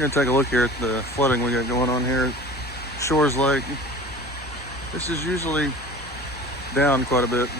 We're gonna take a look here at the flooding we got going on here at Shores Lake. This is usually down quite a bit.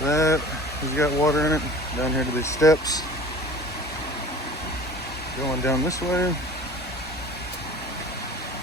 That has got water in it. Down here to these steps. Going down this way.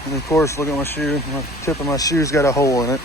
And of course, look at my shoe. My tip of my shoe's got a hole in it.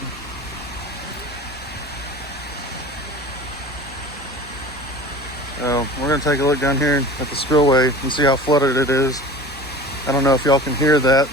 So we're gonna take a look down here at the spillway and see how flooded it is. I don't know if y'all can hear that.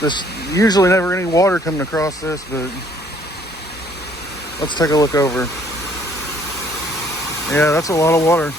There's usually never any water coming across this, but let's take a look over. Yeah, that's a lot of water.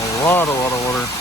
A lot of water.